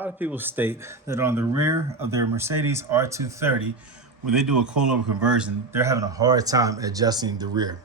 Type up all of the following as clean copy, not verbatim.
lot of people state that on the rear of their Mercedes R230, when they do a coilover conversion, they're having a hard time adjusting the rear.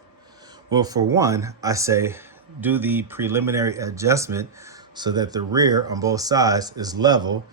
Well, for one, I say do the preliminary adjustment so that the rear on both sides is level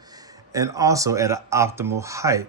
and also at an optimal height,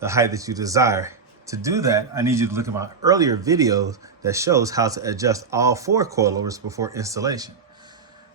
the height that you desire. To do that, I need you to look at my earlier videos that shows how to adjust all four coilovers before installation.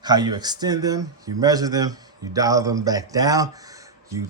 How you extend them, you measure them, you dial them back down, you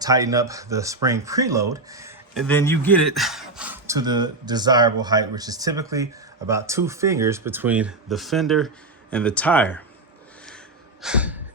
tighten up the spring preload, and then you get it to the desirable height, which is typically about 2 fingers between the fender and the tire.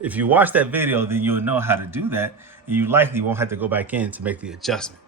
If you watch that video, then you'll know how to do that, and you likely won't have to go back in to make the adjustment.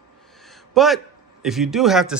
But if you do have to,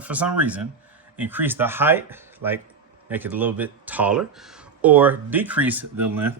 for some reason, increase the height, like make it a little bit taller, or decrease the length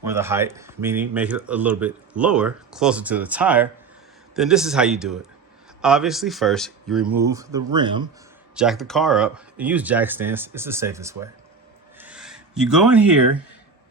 or the height, meaning make it a little bit lower, closer to the tire, then this is how you do it. Obviously, first, you remove the rim, jack the car up, and use jack stands. It's the safest way. You go in here,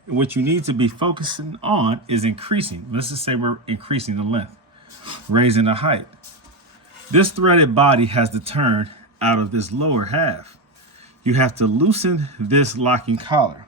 and what you need to be focusing on is increasing. Let's just say we're increasing the length, raising the height. This threaded body has to turn out of this lower half. You have to loosen this locking collar.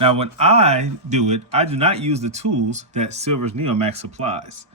Now, when I do it, I do not use the tools that Silver's Neomax supplies.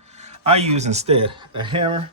I use instead a hammer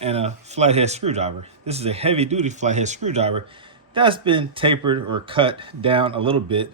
and a flathead screwdriver. This is a heavy duty flathead screwdriver that's been tapered or cut down a little bit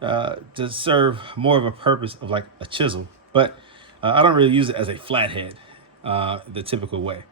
to serve more of a purpose of like a chisel. But I don't really use it as a flathead the typical way.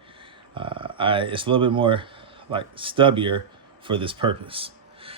It's a little bit more like stubbier for this purpose.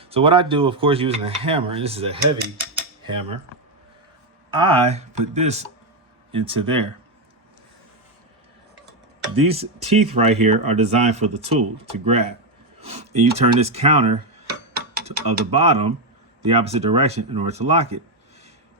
So what I do, of course, using a hammer, and this is a heavy hammer, I put this into there. These teeth right here are designed for the tool to grab. And you turn this counter of the bottom the opposite direction in order to lock it.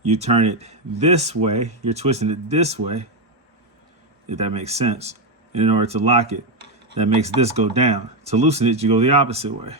You turn it this way, you're twisting it this way, if that makes sense. And in order to lock it, that makes this go down. To loosen it, you go the opposite way.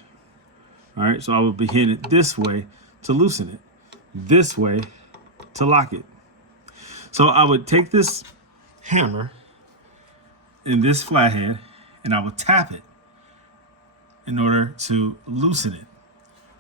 All right, so I will be hitting it this way to loosen it, this way to lock it. So I would take this hammer in this flathead and I would tap it in order to loosen it,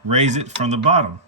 raise it from the bottom.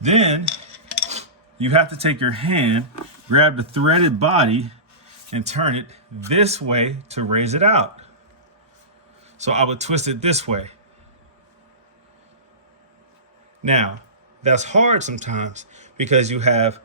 Then you have to take your hand, grab the threaded body and turn it this way to raise it out. So I would twist it this way. Now, that's hard sometimes because you have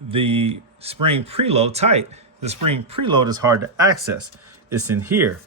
the spring preload tight. The spring preload is hard to access. It's in here.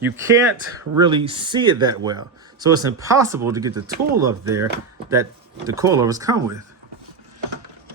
You can't really see it that well. So it's impossible to get the tool up there that the coilovers come with.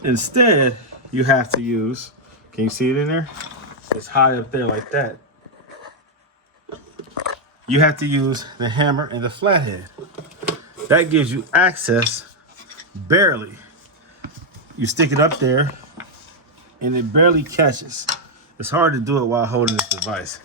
Instead, you have to use, can you see it in there? It's high up there like that. You have to use the hammer and the flathead. That gives you access barely. You stick it up there and it barely catches. It's hard to do it while holding this device.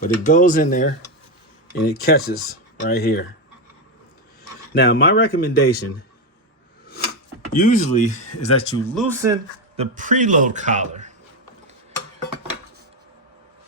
But it goes in there and it catches right here. Now, my recommendation usually is that you loosen the preload collar.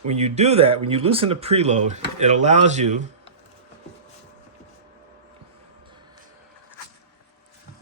When you do that, when you loosen the preload, it allows you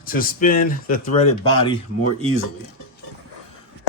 to spin the threaded body more easily.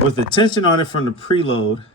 With the tension on it from the preload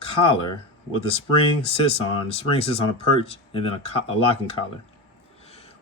collar, what the spring sits on a perch and then a locking collar.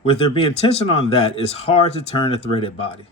With there being tension on that, it's hard to turn the threaded body.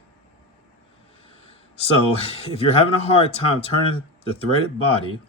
So if you're having a hard time turning the threaded body,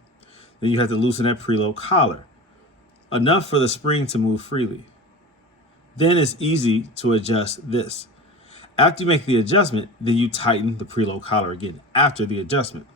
then you have to loosen that preload collar, enough for the spring to move freely. Then it's easy to adjust this. After you make the adjustment, then you tighten the preload collar again after the adjustment.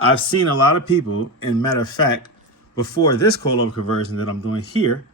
I've seen a lot of people, and matter of fact, before this coilover conversion that I'm doing here,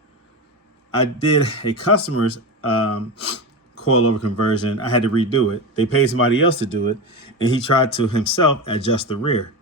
I did a customer's coilover conversion. I had to redo it. They paid somebody else to do it, and he tried to himself adjust the rear.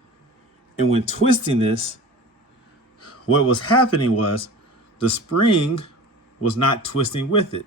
And when twisting this, what was happening was the spring was not twisting with it.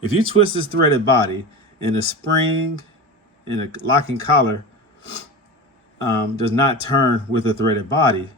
If you twist this threaded body and the spring and a locking collar does not turn with a threaded body,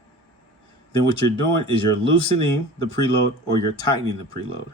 then what you're doing is you're loosening the preload or you're tightening the preload.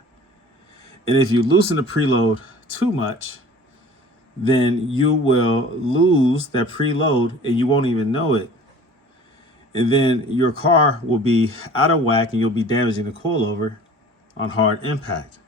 And if you loosen the preload too much, then you will lose that preload and you won't even know it. And then your car will be out of whack and you'll be damaging the coilover on hard impact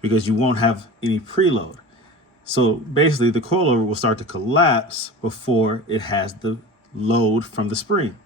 because you won't have any preload. So basically the coilover will start to collapse before it has the load from the spring.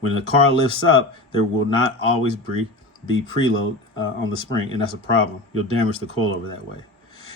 When the car lifts up, there will not always be preload on the spring, and that's a problem. You'll damage the coilover that way.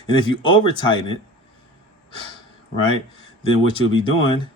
And if you over tighten it, right, then what you'll be doing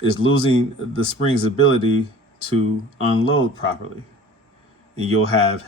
is losing the spring's ability to unload properly, and you'll have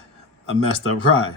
a messed up ride.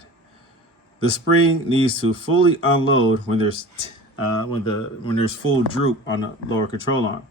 The spring needs to fully unload when there's full droop on the lower control arm,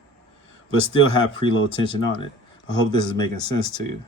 but still have preload tension on it. I hope this is making sense to you.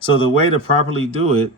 So the way to properly do it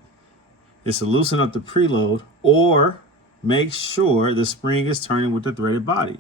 is to loosen up the preload or make sure the spring is turning with the threaded body.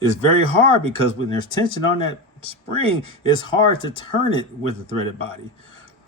It's very hard because when there's tension on that spring, it's hard to turn it with a threaded body.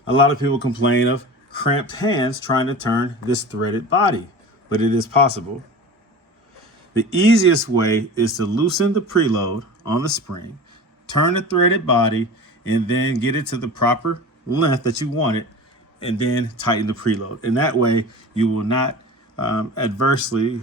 A lot of people complain of cramped hands trying to turn this threaded body, but it is possible. The easiest way is to loosen the preload on the spring, turn the threaded body, and then get it to the proper length that you want it, and then tighten the preload. And that way you will not adversely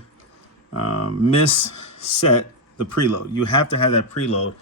misset the preload. You have to have that preload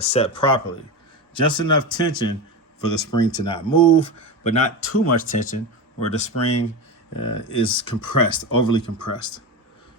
set properly. Just enough tension for the spring to not move, but not too much tension where the spring is compressed, overly compressed.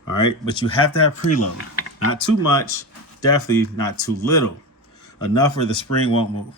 All right, but you have to have preload. Not too much, definitely not too little. Enough where the spring won't move.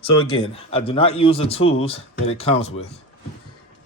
So again, I do not use the tools that it comes with.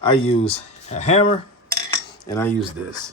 I use a hammer and I use this.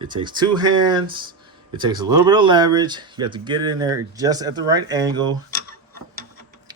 It takes two hands. It takes a little bit of leverage. You have to get it in there just at the right angle.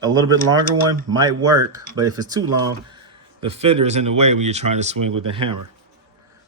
A little bit longer one might work, but if it's too long, the fender is in the way when you're trying to swing with the hammer.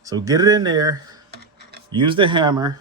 So get it in there, use the hammer,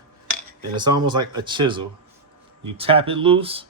and it's almost like a chisel. You tap it loose,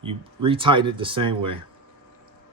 you retighten it the same way.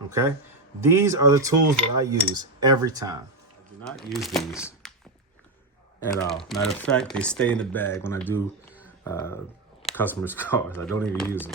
Okay? These are the tools that I use every time. I do not use these at all. Matter of fact, they stay in the bag when I do customers' cars. I don't even use them.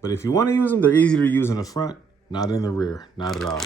But if you want to use them, they're easy to use in the front, not in the rear, not at all.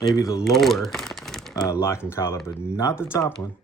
Maybe the lower locking collar, but not the top one.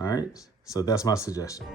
All right, so that's my suggestion.